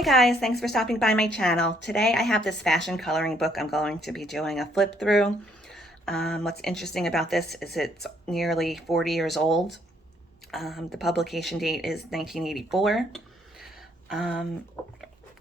Hi guys, thanks for stopping by my channel. Today I have this fashion coloring book I'm going to be doing a flip through. What's interesting about this is it's nearly 40 years old. The publication date is 1984.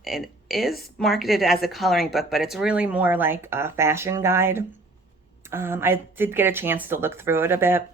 It is marketed as a coloring book, but it's really more like a fashion guide. I did get a chance to look through it a bit.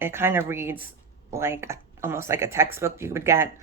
It kind of reads like almost like a textbook you would get.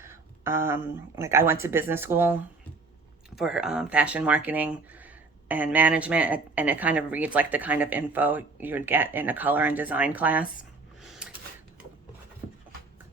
Like I went to business school for fashion marketing and management, and it kind of reads like the kind of info you would get in a color and design class.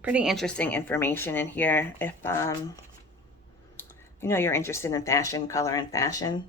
Pretty interesting information in here if you know you're interested in fashion, color, and fashion.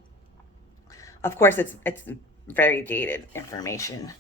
Of course, it's very dated information,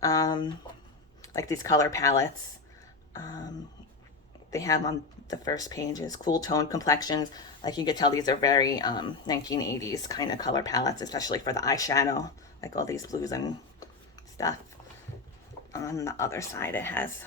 like these color palettes. They have on the first pages cool tone complexions. Like you could tell these are very 1980s kind of color palettes, especially for the eyeshadow, like all these blues and stuff. On the other side, it has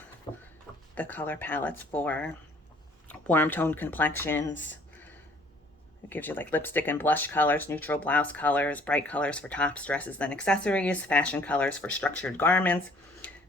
the color palettes for warm tone complexions. It gives you like lipstick and blush colors, neutral blouse colors, bright colors for tops, dresses, and accessories, fashion colors for structured garments,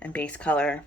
and base color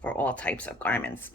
for all types of garments.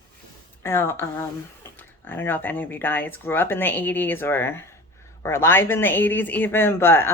Now, I don't know if any of you guys grew up in the 80s or alive in the 80s even, but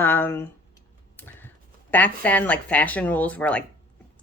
back then, like fashion rules were like,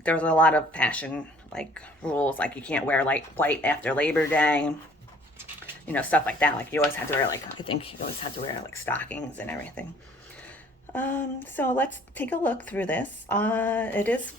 there was a lot of fashion like rules, like you can't wear like white after Labor Day, you know, stuff like that. Like you always had to wear like, I think you always had to wear like stockings and everything. So let's take a look through this. It is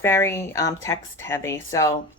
very text heavy, so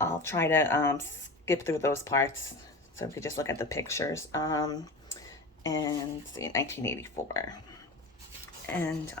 I'll try to skip through those parts so we could just look at the pictures. And see, 1984. And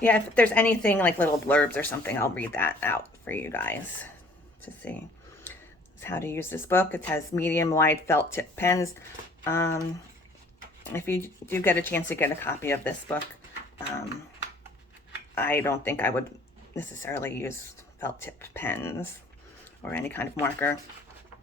yeah, if there's anything like little blurbs or something, I'll read that out for you guys to see. This is how to use this book. It has medium wide felt tip pens. If you do get a chance to get a copy of this book, I don't think I would necessarily use felt tip pens or any kind of marker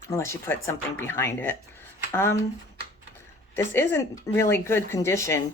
unless you put something behind it. This isn't really good condition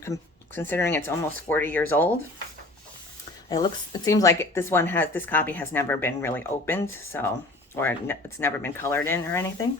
considering it's almost 40 years old. It seems like this copy has never been really opened, so, or it's never been colored in or anything.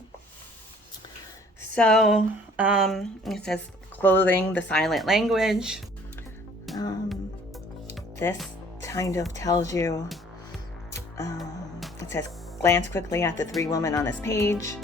So it says clothing, the silent language. This kind of tells you, it says glance quickly at the three women on this page.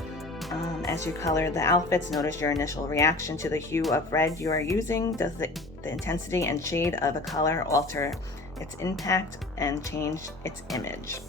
As you color the outfits, notice your initial reaction to the hue of red you are using. Does the intensity and shade of a color alter its impact and change its image?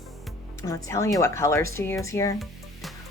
Now it's telling you what colors to use here,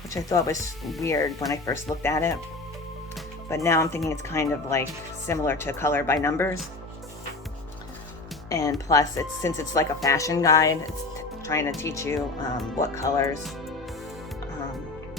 which I thought was weird when I first looked at it. But now I'm thinking it's kind of like similar to Color by Numbers. And plus, since it's like a fashion guide, it's trying to teach you what colors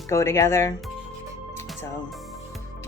go together. So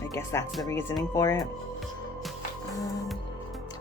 I guess that's the reasoning for it.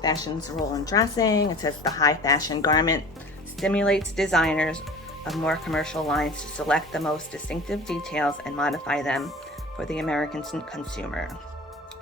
Fashion's role in dressing. It says the high fashion garment stimulates designers of more commercial lines to select the most distinctive details and modify them for the American consumer.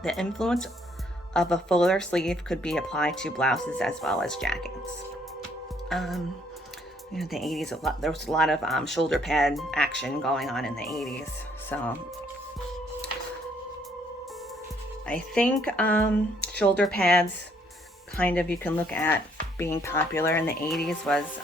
The influence of a fuller sleeve could be applied to blouses as well as jackets. You know, the 80s, there was a lot of shoulder pad action going on in the 80s. So I think shoulder pads kind of you can look at being popular in the 80s was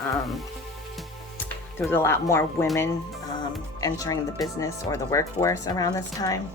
there was a lot more women entering the business or the workforce around this time.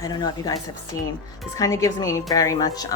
I don't know if you guys have seen, this kind of gives me very much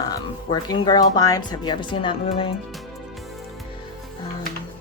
Working Girl vibes. Have you ever seen that movie?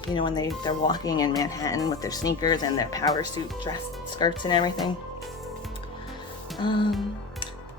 You know, when they're walking in Manhattan with their sneakers and their power suit dress skirts and everything.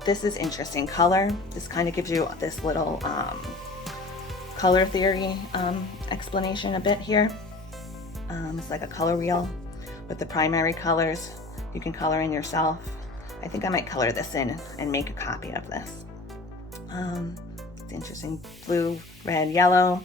This is interesting. Color. This kind of gives you this little color theory explanation a bit here. It's like a color wheel with the primary colors. You can color in yourself. I think I might color this in and make a copy of this. It's interesting. Blue, red, yellow.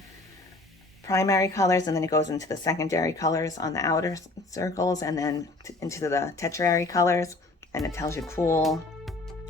Primary colors, and then it goes into the secondary colors on the outer circles, and then into the tertiary colors. and it tells you cool,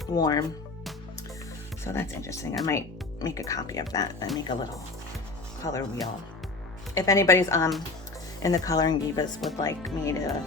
warm. So that's interesting. I might make a copy of that and make a little color wheel. If anybody's in the Coloring Divas would like me to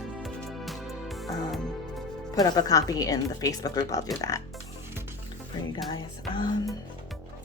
put up a copy in the Facebook group, I'll do that for you guys.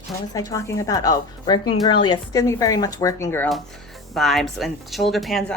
What was I talking about? Oh, Working Girl. Yes, it's gonna be very much Working Girl vibes, and shoulder pads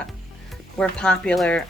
were popular,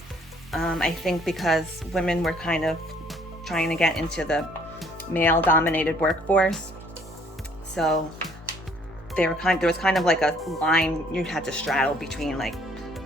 I think because women were kind of trying to get into the male-dominated workforce. So there was kind of like a line you had to straddle between like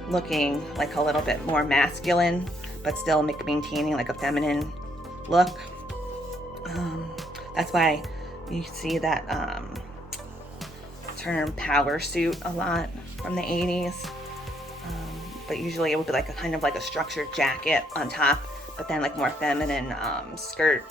looking like a little bit more masculine, but still maintaining like a feminine look. That's why you see that term power suit a lot from the 80s. But usually it would be like a kind of like a structured jacket on top, but then like more feminine skirt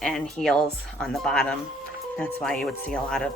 and heels on the bottom. That's why you would see a lot of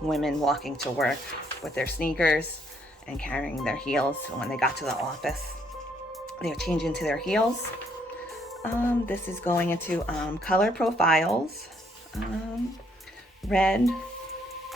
women walking to work with their sneakers and carrying their heels. So when they got to the office, they would change into their heels. This is going into color profiles. Red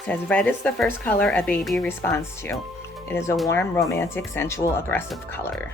says, red is the first color a baby responds to. It is a warm, romantic, sensual, aggressive color.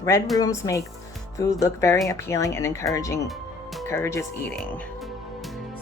Red rooms make food look very appealing and encourages eating.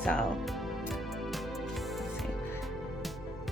So, let's see.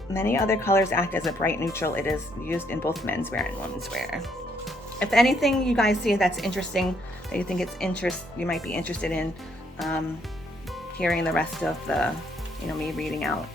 Many other colors act as a bright neutral. It is used in both menswear and womenswear. If anything you guys see that's interesting, that you think you might be interested in hearing the rest of the, me reading out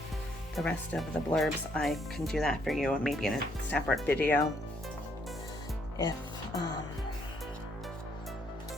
the rest of the blurbs, I can do that for you, maybe in a separate video. If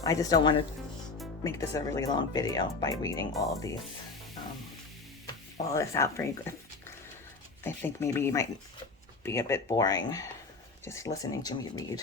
I just don't want to make this a really long video by reading all of these, all of this out for you. I think maybe you might be a bit boring just listening to me read.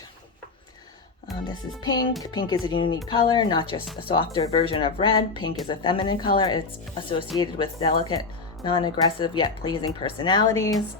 This is pink. Pink is a unique color, not just a softer version of red. Pink is a feminine color. It's associated with delicate, non-aggressive yet pleasing personalities.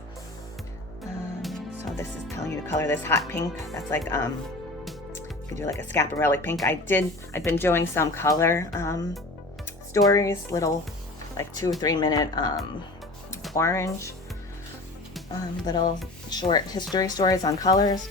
So this is telling you to color this hot pink. That's like you could do like a Schiaparelli pink. I'd been doing some color stories, little like 2 or 3 minute orange, little short history stories on colors.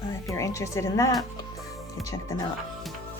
If you're interested in that, you can check them out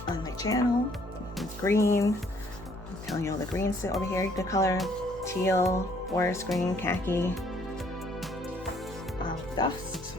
on my channel. Green, I'm telling you all the greens over here you can color. Teal, forest green, khaki, dust.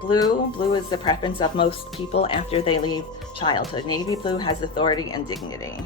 Blue is the preference of most people after they leave childhood. Navy blue has authority and dignity.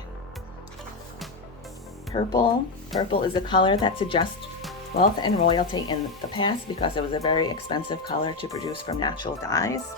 Purple is a color that suggests wealth and royalty in the past because it was a very expensive color to produce from natural dyes.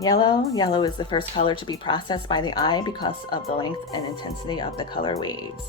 Yellow is the first color to be processed by the eye because of the length and intensity of the color waves.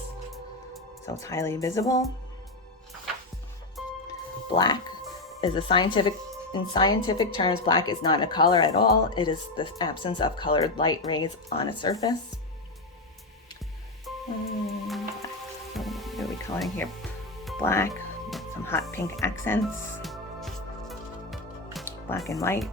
So it's highly visible. Black is in scientific terms, black is not a color at all. It is the absence of colored light rays on a surface. What are we coloring here? Black, some hot pink accents. Black and white.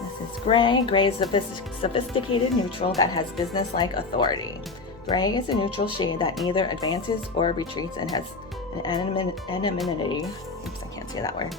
This is gray. Gray is a sophisticated neutral that has business-like authority. Gray is a neutral shade that neither advances or retreats and has an anonymity, oops, I can't say that word,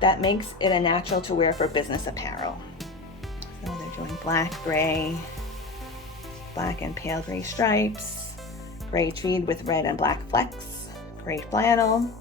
that makes it a natural to wear for business apparel. So they're doing black, gray, black and pale gray stripes, gray tweed with red and black flecks, gray flannel,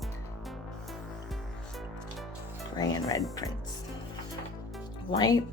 gray and red prints. White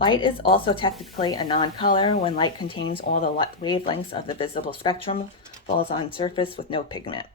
is also technically a non-color when light contains all the wavelengths of the visible spectrum, falls on surface with no pigment.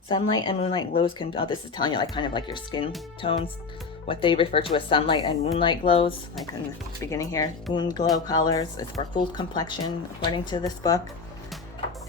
Sunlight and moonlight glows this is telling you like kind of like your skin tones, what they refer to as sunlight and moonlight glows, like in the beginning here. Moon glow colors is for full complexion, according to this book.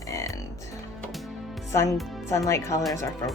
And sunlight colors are for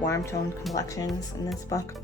warm toned complexions in this book.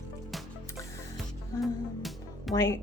White,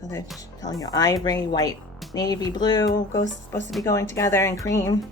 so they're telling you ivory, white, navy blue supposed to be going together, and cream,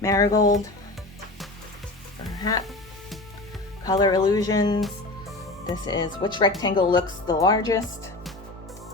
marigold for a hat. Color illusions. This is which rectangle looks the largest.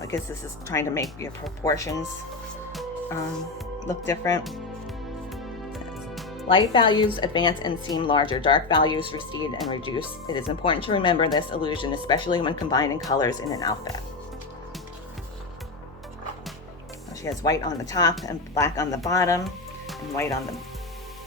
I guess this is trying to make your proportions look different. Light values advance and seem larger. Dark values recede and reduce. It is important to remember this illusion, especially when combining colors in an outfit. She has white on the top and black on the bottom, and white on the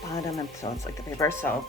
bottom, and so it's like the reverse. So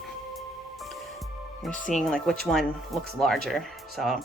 you're seeing like which one looks larger. So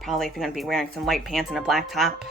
probably if you're going to be wearing some white pants and a black top,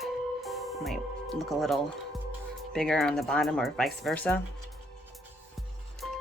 it might look a little bigger on the bottom, or vice versa.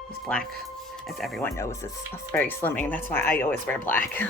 It's black, as everyone knows, is very slimming. That's why I always wear black.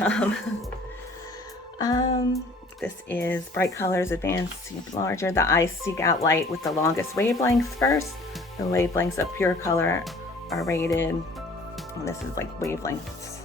This is bright colors advance, see larger. The eyes seek out light with the longest wavelengths first. The wavelengths of pure color are rated. And this is like wavelengths.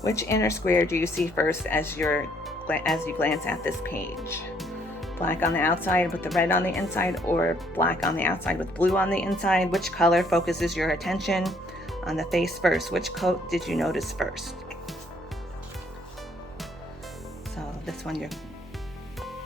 Which inner square do you see first as you glance at this page? Black on the outside with the red on the inside, or black on the outside with blue on the inside? Which color focuses your attention on the face first? Which coat did you notice first? So this one you're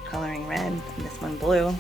coloring red, and this one blue.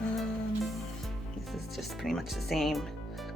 This is just pretty much the same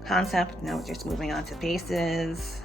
concept. Now we're just moving on to faces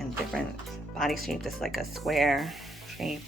and different body shape. This is like a square shape,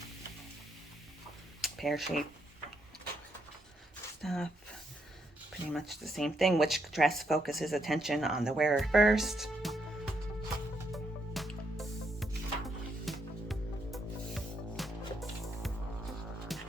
pear shape stuff. Pretty much the same thing. Which dress focuses attention on the wearer first?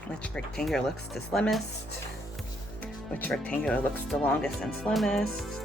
Which rectangular looks the slimmest? Which rectangular looks the longest and slimmest?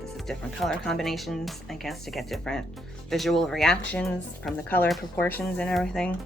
This is different color combinations, I guess, to get different visual reactions from the color proportions and everything.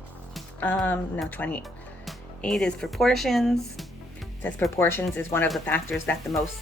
Now 28 is proportions. It says proportions is one of the factors that most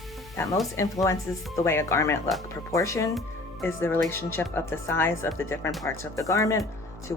influences the way a garment looks. Proportion is the relationship of the size of the different parts of the garment to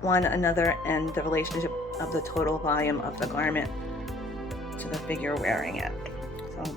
one another, and the relationship of the total volume of the garment to the figure wearing it. So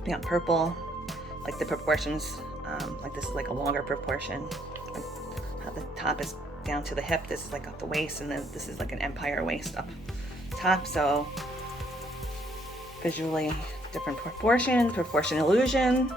we got purple, like the proportions, like this is like a longer proportion. Like how the top is down to the hip, this is like up the waist, and then this is like an empire waist up top. So visually different proportions, proportion illusion.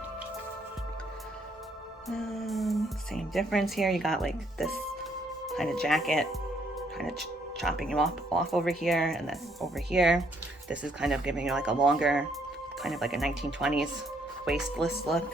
Same difference here. You got like this kind of jacket, kind of chopping you off over here, and then over here, this is kind of giving you like a longer, kind of like a 1920s waistless look.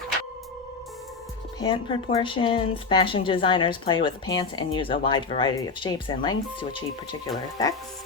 Pant proportions. Fashion designers play with pants and use a wide variety of shapes and lengths to achieve particular effects.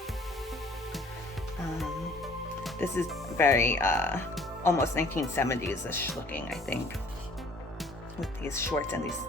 This is very almost 1970s-ish looking, I think, with these shorts and these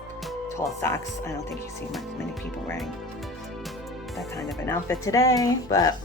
tall socks. I don't think you see many people wearing that kind of an outfit today, but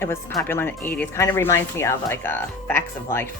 it was popular in the 80s. Kind of reminds me of like Facts of Life,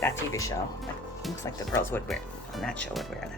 that TV show. Like, looks like the girls would wear on that show would wear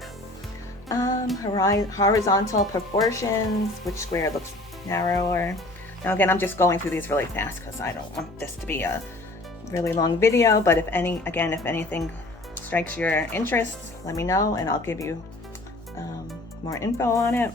that. Horizontal proportions. Which square looks narrower? Now again, I'm just going through these really fast because I don't want this to be a really long video, but if anything strikes your interest, let me know and I'll give you more info on it.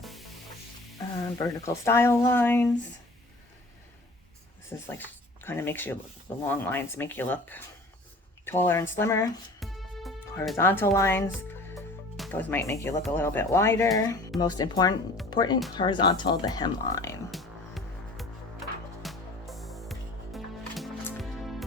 Vertical style lines. This is like kind of makes you, the long lines make you look taller and slimmer. Horizontal lines, those might make you look a little bit wider. Most important horizontal, the hemline.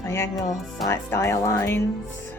Diagonal style lines,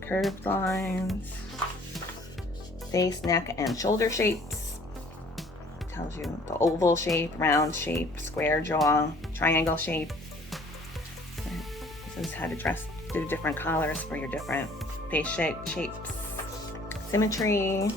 curved lines, face, neck, and shoulder shapes. Tells you the oval shape, round shape, square jaw, triangle shape. This is how to do different collars for your different face shapes. Symmetry.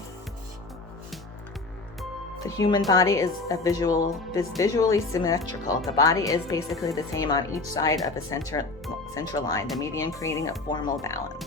The human body is visually symmetrical. The body is basically the same on each side of a central line, the median creating a formal balance.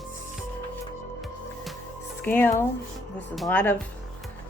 Scale. This is a lot of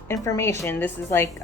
information. This is like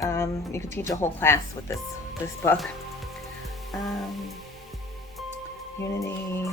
you could teach a whole class with this book. Unity.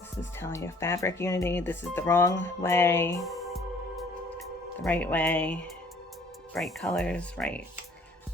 This is telling you fabric unity. This is the wrong way, the right way, bright colors, right?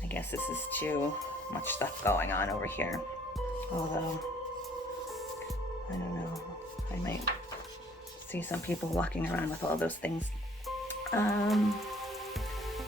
I guess this is too much stuff going on over here. Although, I don't know, I might see some people walking around with all those things.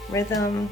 Rhythm,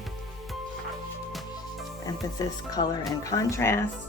emphasis, color, and contrast.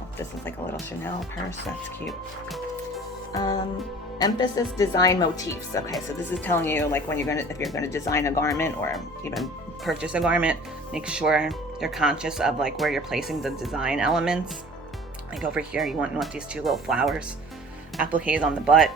Oh, this is like a little Chanel purse, that's cute. Emphasis, design, motifs. Okay, so this is telling you like when if you're gonna design a garment or even purchase a garment, make sure you're conscious of like where you're placing the design elements. Like over here, you want these two little flowers appliques on the butt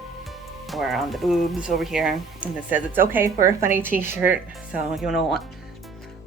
or on the boobs over here. And it says it's okay for a funny t-shirt. So you don't want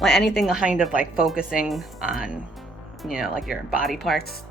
anything kind of like focusing on, you know, like your body parts.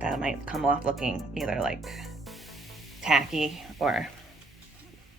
That might come off looking either like tacky or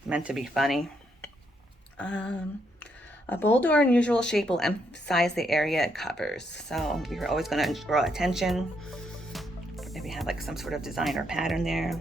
meant to be funny. A bold or unusual shape will emphasize the area it covers. So you're always going to draw attention if you have like some sort of design or pattern there.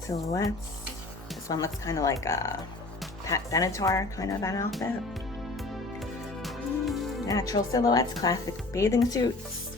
Silhouettes. This one looks kind of like a Pat Benatar kind of an outfit. Natural silhouettes, classic bathing suits.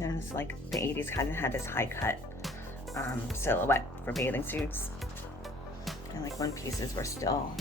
And it's like the 80s kind of had this high cut silhouette for bathing suits. And like one pieces were still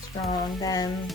strong then.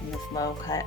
And this low cut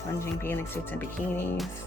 plunging bathing suits and bikinis.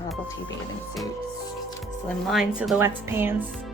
Novelty bathing suits. Slimline silhouettes pants.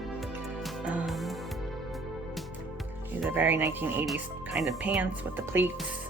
These are very 1980s kind of pants with the pleats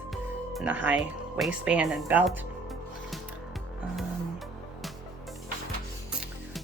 and a high waistband and belt.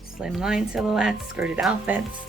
Slimline silhouettes, skirted outfits.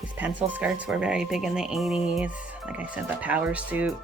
These pencil skirts were very big in the 80s. Like I said, the power suit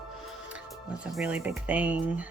was a really big thing.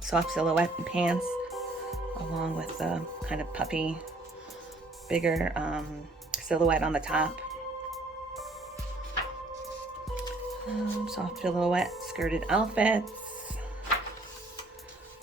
Soft silhouette pants, along with the kind of puffy, bigger silhouette on the top. Soft silhouette skirted outfits.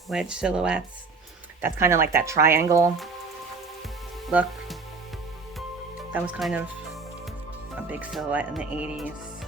Wedge silhouettes. That's kind of like that triangle look. That was kind of a big silhouette in the 80s.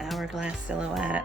Hourglass silhouette.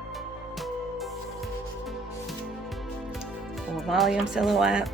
Full volume silhouette.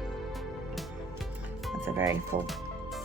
That's a very full,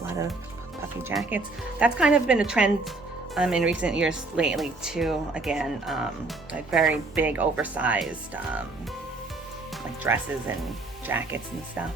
lot of puffy jackets. That's kind of been a trend in recent years lately too. Again, like very big, oversized, like dresses and jackets and stuff.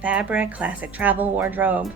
Fabric, classic travel wardrobe.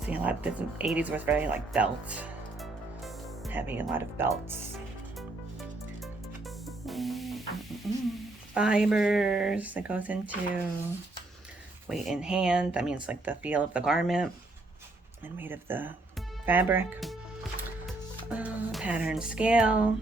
See, a lot of this 80s was very like belt heavy, a lot of belts. Fibers that goes into weight in hand. That means like the feel of the garment and weight of the fabric. Pattern scale.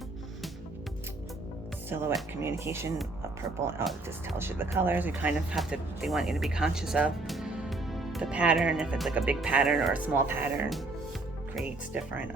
Silhouette communication of purple. Oh, it just tells you the colors. You kind of have to, they want you to be conscious of the pattern. If it's like a big pattern or a small pattern, creates different.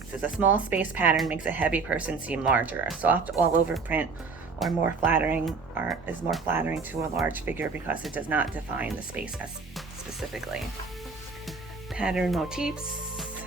It says a small space pattern makes a heavy person seem larger. A soft all over print or more flattering is more flattering to a large figure because it does not define the space as specifically. Pattern motifs.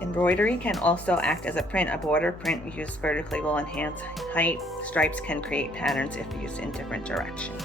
Embroidery can also act as a print. A border print used vertically will enhance height. Stripes can create patterns if used in different directions.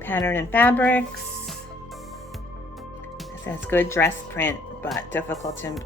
Pattern and fabrics. It says good dress print, but difficult to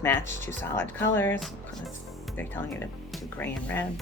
match to solid colors. They're telling you to do gray and red.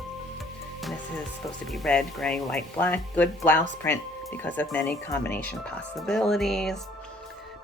And this is supposed to be red, gray, white, black. Good blouse print because of many combination possibilities.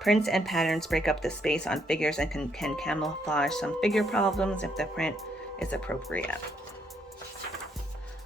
Prints and patterns break up the space on figures and can camouflage some figure problems if the print is appropriate.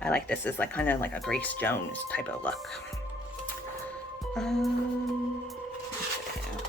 I like this as like kind of like a Grace Jones type of look.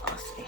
Let's see.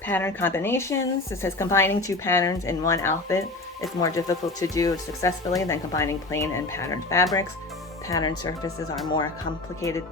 Pattern combinations. It says combining two patterns in one outfit is more difficult to do successfully than combining plain and patterned fabrics. Pattern surfaces are more complicated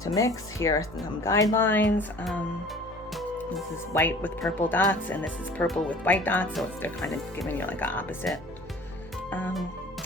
to mix. Here are some guidelines. This is white with purple dots, and this is purple with white dots, so they're kind of giving you like an opposite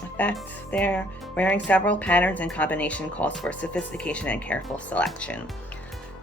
effect there. Wearing several patterns in combination calls for sophistication and careful selection.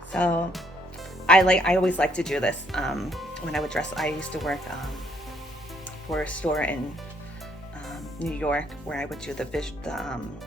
So I always like to do this when I would dress. I used to work for a store in New York where I would do the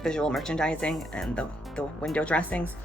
visual merchandising and the window dressings.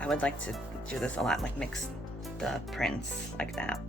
I would like to do this a lot, like mix the prints like that.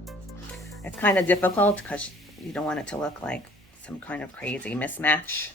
It's kind of difficult because you don't want it to look like some kind of crazy mismatch,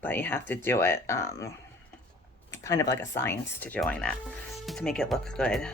but you have to do it kind of like a science to doing that to make it look good.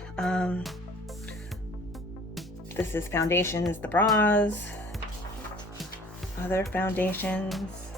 This is foundations, the bras, other foundations.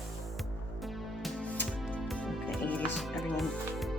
In the 80s, everyone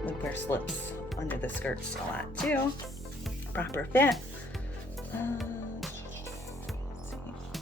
would wear slips under the skirts a lot too. Proper fit.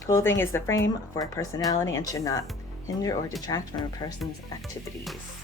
Clothing is the frame for a personality and should not hinder or detract from a person's activities.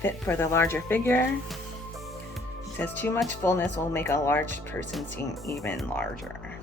Fit for the larger figure. It says too much fullness will make a large person seem even larger.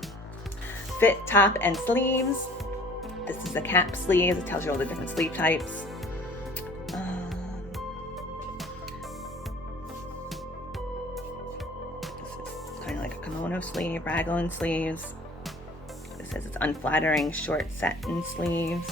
Fit top and sleeves. This is a cap sleeve. It tells you all the different sleeve types. This is kind of like a kimono sleeve, raglan sleeves. It says it's unflattering, short satin sleeves.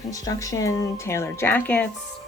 Construction, tailored jackets.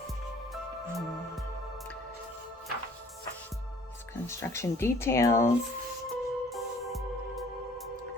Construction details.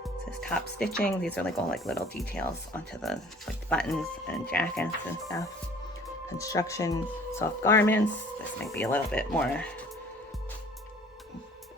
It says top stitching. These are like all like little details onto the like buttons and jackets and stuff. Construction, soft garments. This might be a little bit more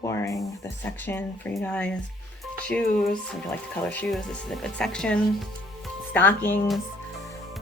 boring, this section for you guys. Shoes, if you like to color shoes, this is a good section. Stockings.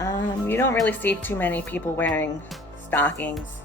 You don't really see too many people wearing stockings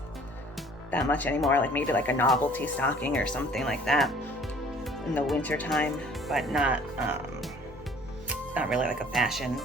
that much anymore, like maybe like a novelty stocking or something like that in the winter time, but not really like a fashion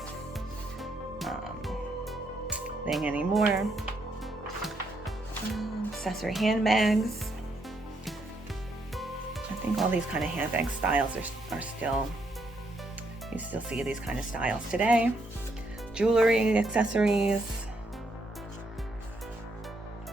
thing anymore. Accessory handbags. I think all these kind of handbag styles are still, you still see these kind of styles today. Jewelry, accessories.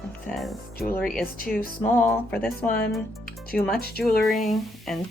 It says jewelry is too small for this one, too much jewelry, and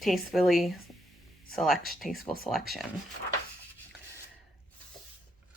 tasteful selection.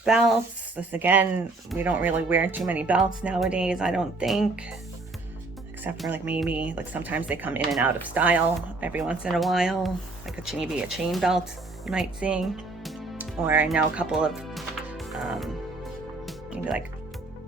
Belts. This again, we don't really wear too many belts nowadays, I don't think, except for like maybe like sometimes they come in and out of style every once in a while, like maybe a chain belt you might see. Or I know a couple of maybe like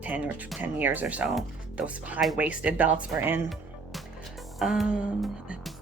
10 years or so, those high-waisted belts were in.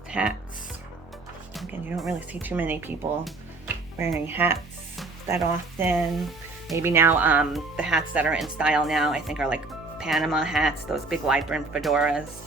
Hats. Again, you don't really see too many people wearing hats that often. Maybe now the hats that are in style now I think are like Panama hats, those big wide brim fedoras.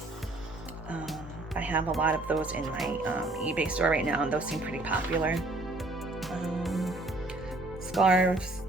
I have a lot of those in my eBay store right now, and those seem pretty popular. Scarves.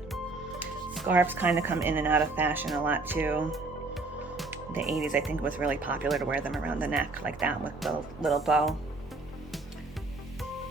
Scarves kind of come in and out of fashion a lot too. In the 80s, I think it was really popular to wear them around the neck like that with the little bow.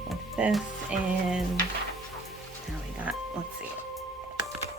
Like this, and now we got, let's see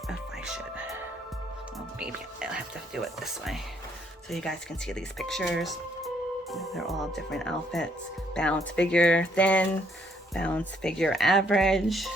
if I should, oh, maybe I'll have to do it this way so you guys can see these pictures. They're all different outfits. Balanced figure thin, balanced figure average.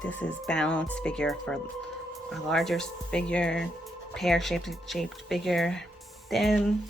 This is balanced figure for a larger figure, pear-shaped figure thin,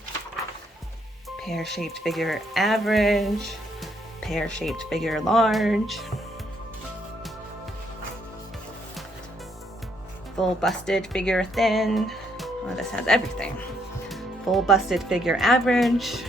pear-shaped figure average, pear-shaped figure large, full busted figure thin. Oh, this has everything. Full busted figure average,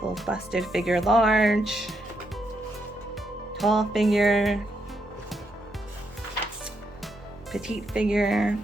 full busted figure large, tall figure, petite figure,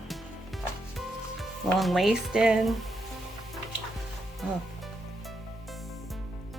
long-waisted,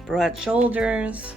broad shoulders,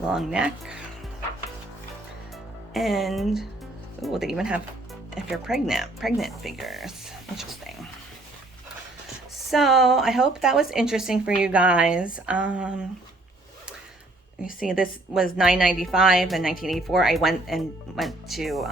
long neck, and oh, they even have if you're pregnant figures. Interesting. So I hope that was interesting for you guys. You see, this was $9.95 in 1984. I went to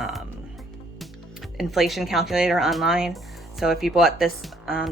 inflation calculator online. So if you bought this,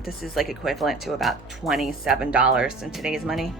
this is like equivalent to about $27 in today's money.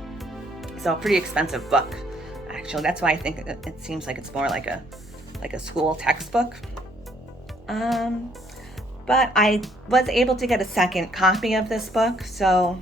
So a pretty expensive book, actually. That's why I think it seems like it's more like a school textbook. But I was able to get a second copy of this book, so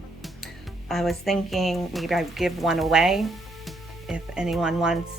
I was thinking maybe I'd give one away if anyone wants,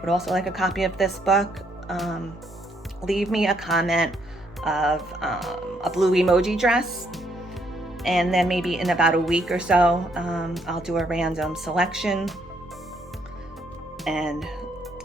would also like a copy of this book. Leave me a comment of a blue emoji dress, and then maybe in about a week or so, I'll do a random selection and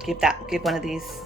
give one of these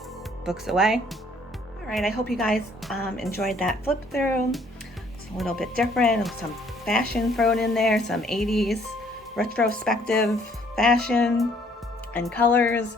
books away. All right, I hope you guys enjoyed that flip through. It's a little bit different, some fashion thrown in there, some 80s retrospective fashion and colors.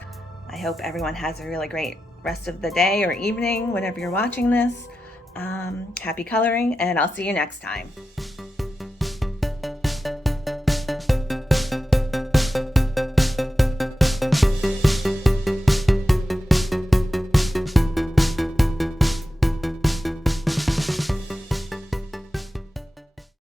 I hope everyone has a really great rest of the day or evening, whenever you're watching this. Happy coloring, and I'll see you next time.